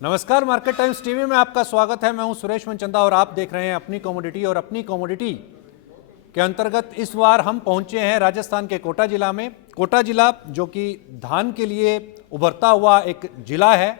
नमस्कार, market times TV में आपका स्वागत है। मैं हूं सुरेश मनचंदा और आप देख रहे हैं अपनी कमोडिटी। और अपनी कमोडिटी के अंतर्गत इस बार हम पहुंचे हैं राजस्थान के कोटा जिला में। कोटा जिला जो कि धान के लिए उभरता हुआ एक जिला है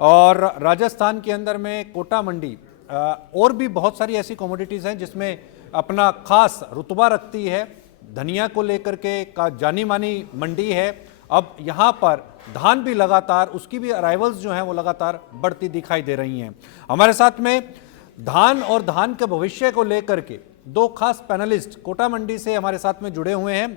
और राजस्थान के अंदर में कोटा मंडी और भी बहुत सारी ऐसी कमोडिटीज़ हैं जिसमें अपना खास रुतबा रखती है। धनिया को लेकर के का जानी मानी मंडी है। अब यहाँ पर धान भी लगातार उसकी भी अराइवल्स जो हैं वो लगातार बढ़ती दिखाई दे रही हैं। हमारे साथ में धान और धान के भविष्य को लेकर के दो खास पैनलिस्ट कोटा मंडी से हमारे साथ में जुड़े हुए हैं।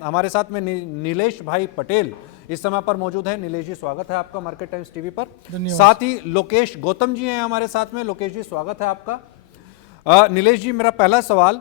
हमारे साथ में नीलेश भाई पटेल इस समय पर मौजूद है। नीलेश जी, स्वागत है आपका मार्केट टाइम्स टीवी पर। साथ ही लोकेश गौतम जी हैं हमारे साथ में। लोकेश जी, स्वागत है आपका। नीलेश जी, मेरा पहला सवाल,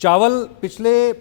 चावल पिछले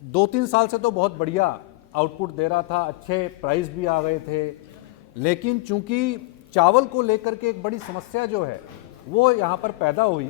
2-3 साल से तो बहुत बढ़िया आउटपुट दे रहा था, अच्छे प्राइस भी आ गए थे, लेकिन चूंकि चावल को लेकर के एक बड़ी समस्या जो है वो यहाँ पर पैदा हुई,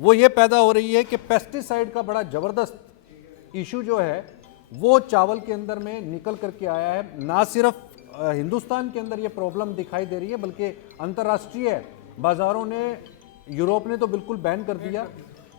वो ये पैदा हो रही है कि पेस्टिसाइड का बड़ा ज़बरदस्त इशू जो है वो चावल के अंदर में निकल करके आया है। ना सिर्फ हिंदुस्तान के अंदर ये प्रॉब्लम दिखाई दे रही है बल्कि अंतर्राष्ट्रीय बाज़ारों ने, यूरोप ने तो बिल्कुल बैन कर दिया।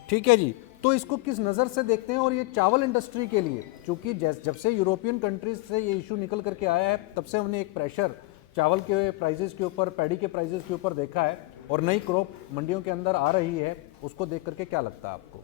ठीक है जी, तो इसको किस नज़र से देखते हैं? और ये चावल इंडस्ट्री के लिए, क्योंकि जब से यूरोपियन कंट्रीज से ये इशू निकल करके आया है तब से हमने एक प्रेशर चावल के प्राइसेस के ऊपर, पैडी के प्राइसेस के ऊपर देखा है और नई क्रॉप मंडियों के अंदर आ रही है, उसको देख करके क्या लगता है आपको?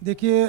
देखिए,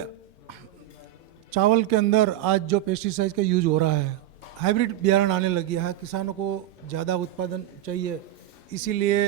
चावल के अंदर आज जो पेस्टिसाइड का यूज हो रहा है, हाइब्रिड बियारण आने लग गया है, किसानों को ज़्यादा उत्पादन चाहिए इसीलिए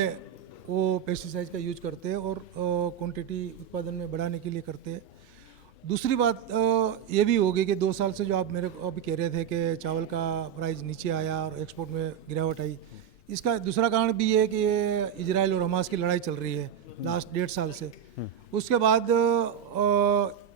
वो पेस्टिसाइड का यूज करते हैं और क्वांटिटी उत्पादन में बढ़ाने के लिए करते हैं। दूसरी बात ये भी होगी कि 2 साल से जो आप मेरे को अभी कह रहे थे कि चावल का प्राइस नीचे आया और एक्सपोर्ट में गिरावट आई, इसका दूसरा कारण भी ये है कि ये इजराइल और हमास की लड़ाई चल रही है लास्ट 1.5 साल से। उसके बाद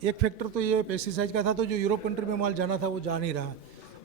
एक फैक्टर तो ये पेस्टिसाइड का था, तो जो यूरोप कंट्री में माल जाना था वो जा नहीं रहा।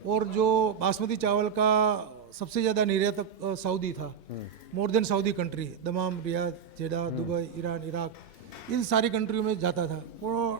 और जो बासमती चावल का सबसे ज़्यादा निर्यातक सऊदी था, more than Saudi country, दमाम, Riyadh, जेदा, दुबई, ईरान, इराक, इन सारी कंट्रियों में जाता था और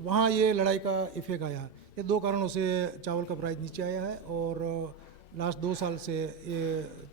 वहाँ ये लड़ाई का इफेक्ट आया। ये 2 कारणों से चावल का प्राइस नीचे आया है और लास्ट 2 साल से ये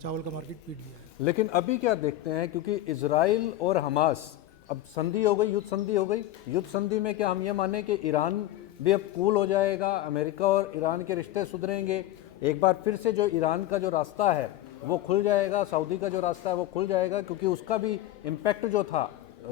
चावल का मार्केट पीट गया है। लेकिन अभी क्या देखते हैं, क्योंकि इजराइल और हमास अब संधि हो गई, युद्ध संधि हो गई। युद्ध संधि में क्या हम ये माने कि ईरान भी अब कूल हो जाएगा, अमेरिका और ईरान के रिश्ते सुधरेंगे, एक बार फिर से जो ईरान का जो रास्ता है वो खुल जाएगा, सऊदी का जो रास्ता है वो खुल जाएगा, क्योंकि उसका भी इम्पैक्ट जो था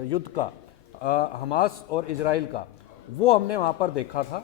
युद्ध का हमास और इजराइल का वो हमने वहाँ पर देखा था।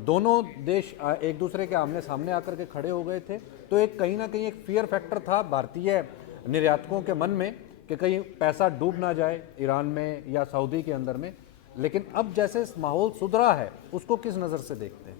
दोनों देश एक दूसरे के आमने सामने आकर के खड़े हो गए थे, तो एक कहीं ना कहीं एक फियर फैक्टर था भारतीय निर्यातकों के मन में कि कहीं पैसा डूब ना जाए ईरान में या सऊदी के अंदर में। लेकिन अब जैसे माहौल सुधरा है, उसको किस नज़र से देखते हैं?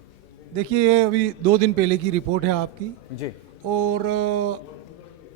देखिए, अभी 2 दिन पहले की रिपोर्ट है आपकी जी, और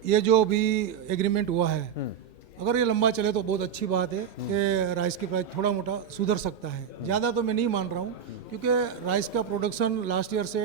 ये जो अभी एग्रीमेंट हुआ है, अगर ये लंबा चले तो बहुत अच्छी बात है कि राइस की प्राइस थोड़ा मोटा सुधर सकता है। ज़्यादा तो मैं नहीं मान रहा हूँ, क्योंकि राइस का प्रोडक्शन लास्ट ईयर से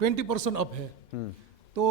20% अप है। तो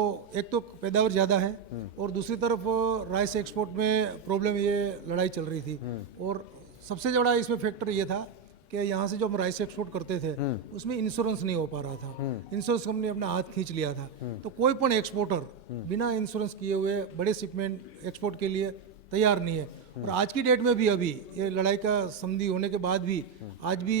एक तो पैदावार ज़्यादा है और दूसरी तरफ राइस एक्सपोर्ट में प्रॉब्लम, ये लड़ाई चल रही थी और सबसे बड़ा इसमें फैक्टर ये था कि यहाँ से जो हम राइस एक्सपोर्ट करते थे उसमें इंश्योरेंस नहीं हो पा रहा था। इंश्योरेंस कंपनी अपना हाथ खींच लिया था। तो कोई पण एक्सपोर्टर बिना इंश्योरेंस किए हुए बड़े शिपमेंट एक्सपोर्ट के लिए तैयार नहीं है। और आज की डेट में भी, अभी ये लड़ाई का संधि होने के बाद भी आज भी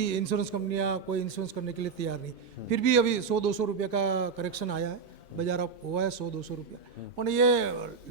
इंश्योरेंस कंपनियां कोई इंश्योरेंस करने के लिए तैयार नहीं। फिर भी अभी 100-200 रुपये का करेक्शन आया है, बाजार अप हुआ है 100-200 रुपया। और ये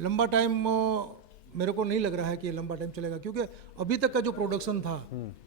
लंबा टाइम मेरे को नहीं लग रहा है कि ये लंबा टाइम चलेगा, क्योंकि अभी तक का जो प्रोडक्शन था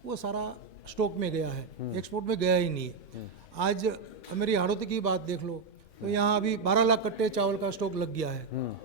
वो सारा स्टॉक में गया है, एक्सपोर्ट में गया ही नहीं है। आज मेरी हाड़ौती की बात देख लो तो यहाँ अभी 12 लाख कट्टे चावल का स्टॉक लग गया है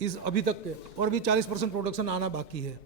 इस अभी तक के, और भी 40% प्रोडक्शन आना बाकी है।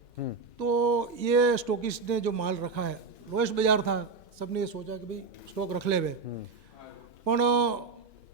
तो ये स्टॉकिस्ट ने जो माल रखा है, लोएस्ट बाजार था, सबने ये सोचा कि भाई स्टॉक रख ले वे, पर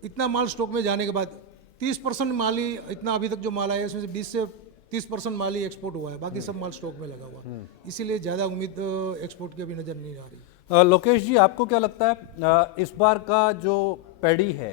इतना माल स्टॉक में जाने के बाद 30% माल ही, इतना अभी तक जो माल आया है इसमें से 20 से 30% माल ही एक्सपोर्ट हुआ है, बाकी सब माल स्टॉक में लगा हुआ। इसीलिए ज़्यादा उम्मीद एक्सपोर्ट की अभी नज़र नहीं आ रही। लोकेश जी, आपको क्या लगता है इस बार का जो पैडी है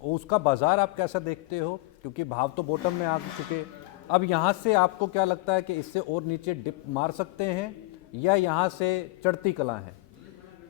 उसका बाजार आप कैसा देखते हो? क्योंकि भाव तो बॉटम में आ चुके, अब यहाँ से आपको क्या लगता है कि इससे और नीचे डिप मार सकते हैं या यहाँ से चढ़ती कला है?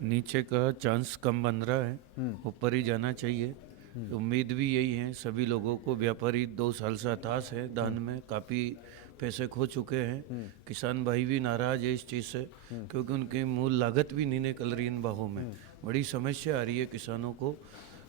नीचे का चांस कम बन रहा है, ऊपर ही जाना चाहिए। उम्मीद भी यही है सभी लोगों को। व्यापारी 2 साल से हताश है, धान में काफ़ी पैसे खो चुके हैं। किसान भाई भी नाराज है इस चीज़ से, क्योंकि उनकी मूल लागत भी नहीं निकल रही इन भावों में। बड़ी समस्या आ रही है किसानों को,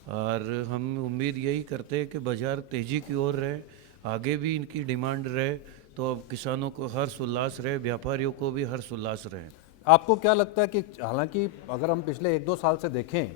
और हम उम्मीद यही करते हैं कि बाजार तेज़ी की ओर रहे, आगे भी इनकी डिमांड रहे, तो अब किसानों को हर्ष उल्लास रहे, व्यापारियों को भी हर्ष उल्लास रहे। आपको क्या लगता है कि हालांकि अगर हम पिछले 1-2 साल से देखें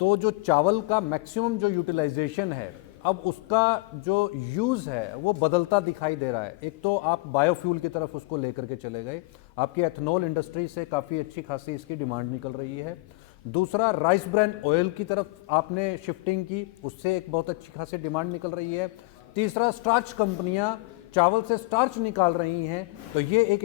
तो जो चावल का मैक्सिमम जो यूटिलाइजेशन है, अब उसका जो यूज़ है वो बदलता दिखाई दे रहा है। एक तो आप बायोफ्यूल की तरफ उसको लेकर के चले गए, आपकी एथनॉल इंडस्ट्री से काफ़ी अच्छी खासी इसकी डिमांड निकल रही है। दूसरा, राइस ब्रान ऑयल की तरफ आपने शिफ्टिंग की, उससे एक बहुत अच्छी खासी डिमांड निकल रही है। तीसरा, स्टार्च कंपनियां चावल से स्टार्च निकाल रही हैं, तो ये एक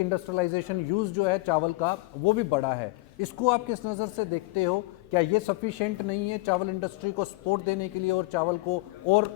इंडस्ट्रियलाइजेशन यूज़ जो है चावल का वो भी बढ़ा है। इसको आप किस नज़र से देखते हो? क्या ये सफिशिएंट नहीं है चावल इंडस्ट्री को सपोर्ट देने के लिए और चावल को और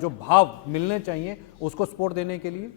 जो भाव मिलने चाहिए उसको सपोर्ट देने के लिए?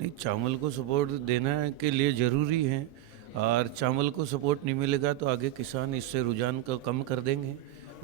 नहीं, चावल को सपोर्ट देना के लिए ज़रूरी है, और चावल को सपोर्ट नहीं मिलेगा तो आगे किसान इससे रुझान को कम कर देंगे,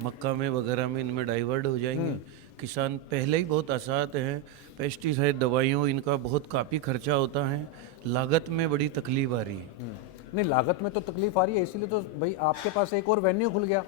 मक्का में वगैरह में इनमें डाइवर्ट हो जाएंगे। किसान पहले ही बहुत आसात हैं, पेस्टिसाइड दवाइयों इनका बहुत काफ़ी खर्चा होता है, लागत में बड़ी तकलीफ आ रही है। नहीं, लागत में तो तकलीफ आ रही है, इसीलिए तो भाई आपके पास एक और वेन्यू खुल गया।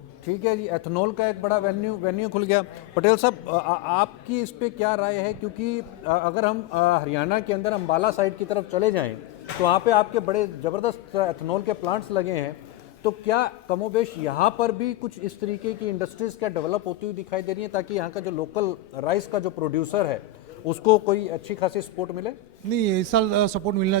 ठीक है जी, एथनॉल का एक बड़ा वेन्यू खुल गया। पटेल साहब, आपकी इस पे क्या राय है? क्योंकि अगर हम हरियाणा के अंदर अम्बाला साइड की तरफ चले जाएं तो वहाँ पे आपके बड़े ज़बरदस्त एथनॉल के प्लांट्स लगे हैं, तो क्या कमोबेश यहाँ पर भी कुछ इस तरीके की इंडस्ट्रीज़ क्या डेवलप होती हुई दिखाई दे रही है, ताकि यहाँ का जो लोकल राइस का जो प्रोड्यूसर है उसको कोई अच्छी खासी सपोर्ट मिले? नहीं, इस साल सपोर्ट मिलना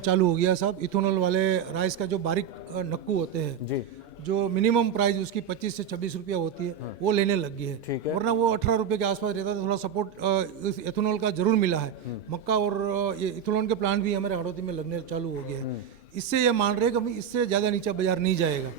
चालू हो गया साहब। इथेनॉल वाले राइस का जो बारीक नक्कू होते हैं जी, जो मिनिमम प्राइस उसकी 25 से 26 रुपया होती है, वो लेने लग गई है। ठीक है। वरना वो 18 रुपये के आसपास रहता था। थोड़ा सपोर्ट इस एथेनॉल का जरूर मिला है। मक्का और ये इथेनॉल के प्लांट भी हमारे हड़ौती में लगने चालू हो गए हैं। इससे ये मान रहे हैं कि इससे ज़्यादा नीचे बाजार नहीं जाएगा,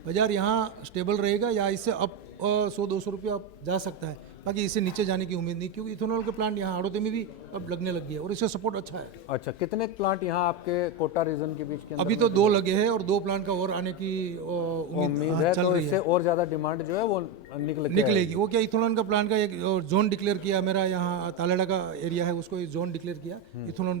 बाजार यहाँ स्टेबल रहेगा, या इससे अब 100-200 रुपया अब जा सकता है, बाकी इससे नीचे जाने की उम्मीद नहीं, क्योंकि इथेनॉल के प्लांट यहाँ हड़ौती में भी अब लगने लग गए हैं और इससे सपोर्ट अच्छा है। अच्छा, कितने प्लांट यहाँ आपके कोटा रीजन के बीच के अंदर अभी तो 2 लगे हैं और 2 प्लांट का और आने की उम्मीद उम्मीद है, चल तो रही इससे है। और ज़्यादा डिमांड जो है वो निकलेगी। वो क्या, इथेनॉल का प्लांट का एक जोन डिक्लेयर किया, मेरा यहाँ तालेड़ा का एरिया है, उसको एक जोन डिक्लेयर किया इथेनॉल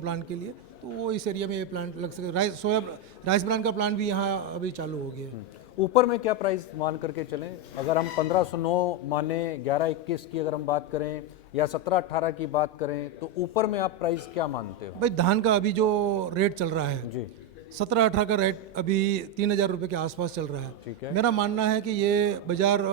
प्लांट के लिए, तो वो इस एरिया में ये प्लांट लग सके। राइस ब्रांड का प्लांट भी यहाँ अभी चालू हो गया है। ऊपर में क्या प्राइस मान करके चलें? अगर हम 1509 माने, 11-21 की अगर हम बात करें, या 17-18 की बात करें, तो ऊपर में आप प्राइस क्या मानते हो? भाई धान का अभी जो रेट चल रहा है जी, 17-18 का रेट अभी 3000 रुपये के आसपास चल रहा है। ठीक है। मेरा मानना है कि ये बाजार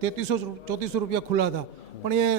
3300-3400 रुपया खुला था, पर ये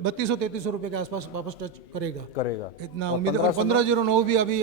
3200-3300 रुपये के आसपास वापस टच करेगा इतना उम्मीद है। और 1509 भी अभी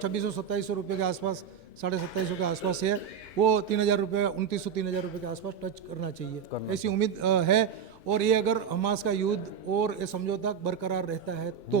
2600-2700 रुपये के आसपास, 2750 के आसपास है, वो 3000 रुपये, 2900-3000 रुपये के आसपास टच करना चाहिए, ऐसी उम्मीद है। और ये अगर हमास का युद्ध और ये समझौता बरकरार रहता है तो,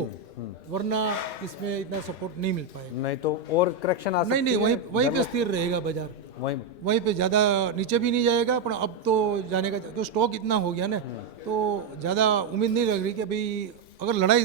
वरना इसमें इतना सपोर्ट नहीं मिल पाएगा। नहीं तो और करेक्शन आ सकती नहीं, है? वहीं पे स्थिर रहेगा बाजार, वहीं पे ज़्यादा नीचे भी नहीं जाएगा, पर अब तो जाने का, तो स्टॉक इतना हो गया ना, तो ज़्यादा उम्मीद नहीं लग रही कि भाई अगर लड़ाई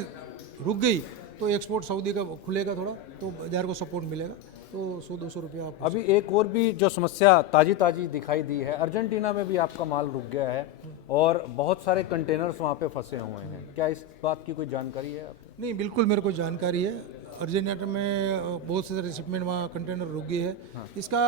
रुक गई तो एक्सपोर्ट सऊदी का खुलेगा थोड़ा, तो बाजार को सपोर्ट मिलेगा, तो 100-200 रुपया आप। अभी एक और भी जो समस्या ताजी दिखाई दी है, अर्जेंटीना में भी आपका माल रुक गया है और बहुत सारे कंटेनर्स वहाँ पे फंसे हुए हैं, क्या इस बात की कोई जानकारी है आपको? नहीं, बिल्कुल मेरे को जानकारी है। अर्जेंटीना में बहुत सारे शिपमेंट वहाँ कंटेनर रुक गए है। इसका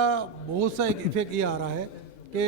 बहुत सा एक इफेक्ट ये आ रहा है कि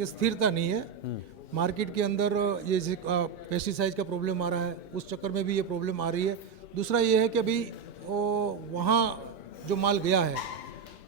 ये स्थिरता नहीं है मार्केट के अंदर। ये पेस्टिसाइड का प्रॉब्लम आ रहा है, उस चक्कर में भी ये प्रॉब्लम आ रही है। दूसरा ये है कि अभी वहाँ जो माल गया है,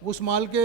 उस माल के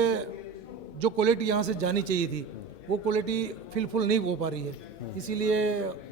जो क्वालिटी यहाँ से जानी चाहिए थी, वो क्वालिटी फिलफुल नहीं हो पा रही है, इसीलिए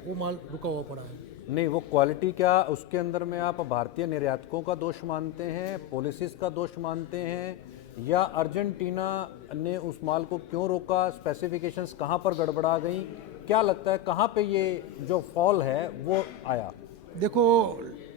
वो माल रुका हुआ पड़ा है। नहीं, वो क्वालिटी क्या उसके अंदर में आप भारतीय निर्यातकों का दोष मानते हैं, पॉलिसीज का दोष मानते हैं, या अर्जेंटीना ने उस माल को क्यों रोका, स्पेसिफिकेशंस कहाँ पर गड़बड़ा गई, क्या लगता है कहाँ पे ये जो फॉल है वो आया? देखो,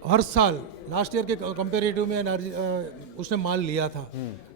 हर साल लास्ट ईयर के कंपेरेटिव में उसने माल लिया था।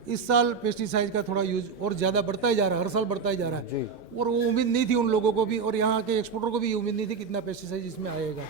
इस साल पेस्टिसाइड का थोड़ा यूज और ज़्यादा बढ़ता ही जा रहा है, हर साल बढ़ता ही जा रहा है, और वो उम्मीद नहीं थी उन लोगों को भी, और यहाँ के एक्सपोर्टर को भी उम्मीद नहीं थी कितना पेस्टिसाइड इसमें आएगा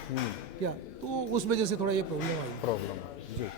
क्या, तो उस वजह से थोड़ा ये प्रॉब्लम आई। जी।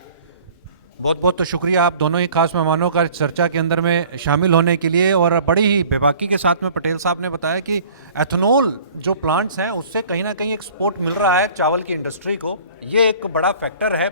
बहुत बहुत तो शुक्रिया आप दोनों ही खास मेहमानों का चर्चा के अंदर में शामिल होने के लिए। और बड़ी ही बेबाकी के साथ में पटेल साहब ने बताया कि एथेनॉल जो प्लांट्स हैं उससे कहीं ना कहीं एक सपोर्ट मिल रहा है चावल की इंडस्ट्री को, ये एक बड़ा फैक्टर है।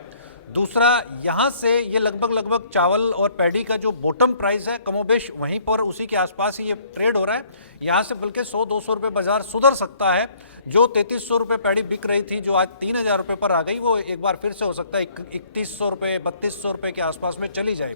दूसरा, यहाँ से ये लगभग चावल और पैडी का जो बॉटम प्राइस है कमोबेश वहीं पर उसी के आसपास ही ये ट्रेड हो रहा है। यहाँ से बल्कि 100-200 रुपये बाजार सुधर सकता है। जो 3300 रुपये पैडी बिक रही थी, जो आज 3000 रुपये पर आ गई, वो एक बार फिर से हो सकता है 3100 रुपये 3200 रुपये के आसपास में चली जाए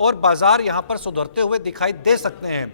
और बाजार यहाँ पर सुधरते हुए दिखाई दे सकते हैं।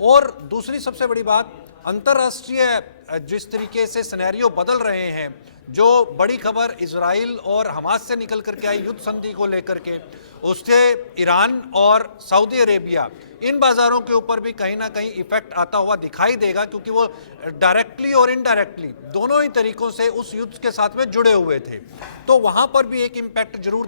और दूसरी सबसे बड़ी बात, अंतर्राष्ट्रीय जिस तरीके से सिनेरियो बदल रहे हैं, जो बड़ी खबर इजराइल और हमास से निकल करके आई युद्ध संधि को लेकर के, उससे ईरान और सऊदी अरेबिया, इन बाजारों के ऊपर भी कहीं ना कहीं इफेक्ट आता हुआ दिखाई देगा, क्योंकि वो डायरेक्टली और इनडायरेक्टली दोनों ही तरीकों से उस युद्ध के साथ में जुड़े हुए थे। तो वहां पर भी एक इम्पैक्ट जरूर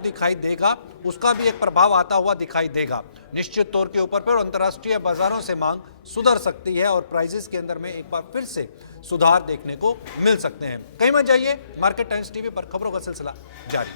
दिखाई देगा, उसका भी एक प्रभाव आता हुआ दिखाई देगा निश्चित तौर के ऊपर पर। अंतर्राष्ट्रीय बाजारों से मांग सुधर सकती है और प्राइजेस के अंदर में एक बार फिर से सुधार देखने को मिल सकते हैं। कहीं मत जाइए, मार्केट टाइम्स टीवी पर खबरों का सिलसिला जारी।